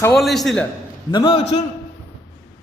Savolni eshitinglar. Nima uchun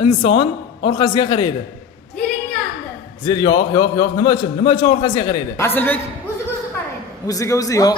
inson orqasiga qaraydi? Zerikkandi. Yo'q. Nima uchun? Nima uchun orqasiga qaraydi? Asilbek O'ziga o'zi qaraydi. o'ziga o'zi yo'q.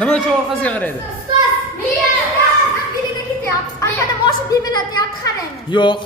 Nima uchun orqasiga qaraydi? Ustoz, men birga ketyapmiz. Arkada boshi bemilatyapti, qaraymi? Yo'q.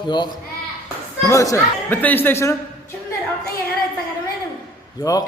Nima uchun? Bitta eshitdik shuni. Kimdir orqaga qaraysa qaramaydimi? Yo'q.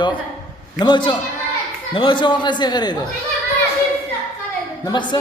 Yo'q. Nima uchun orqasiga qaraydi? Nima qilsa?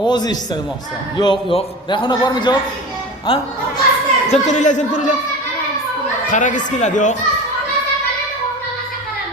Ovoz eshitsa demoqchi. Yo'q. Rayhona bormi javob? Ha? Jim turinglar. Qaragisi keladi, yo'q.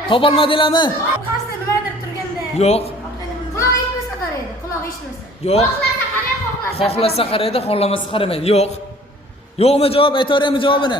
Topolmadinglarmi? Orqasida nimadir turganda. Yo'q. Quloq eshitmasa qaraydi, quloq eshitmasa. Yo'q. Xohlasa Xohlasa qaraydi, xohlamasa qaramaydi. Yo'q. Yo'qmi javob? Aytaveraymi javobini?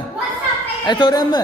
Aytaveraymi?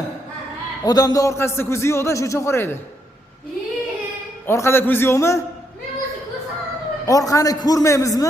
Odamda orqasida ko'zi yo'q-da, shu uchun qaraydi. Orqada ko'zi yo'qmi? Men o'zi ko'rsam. Orqani ko'rmaymizmi?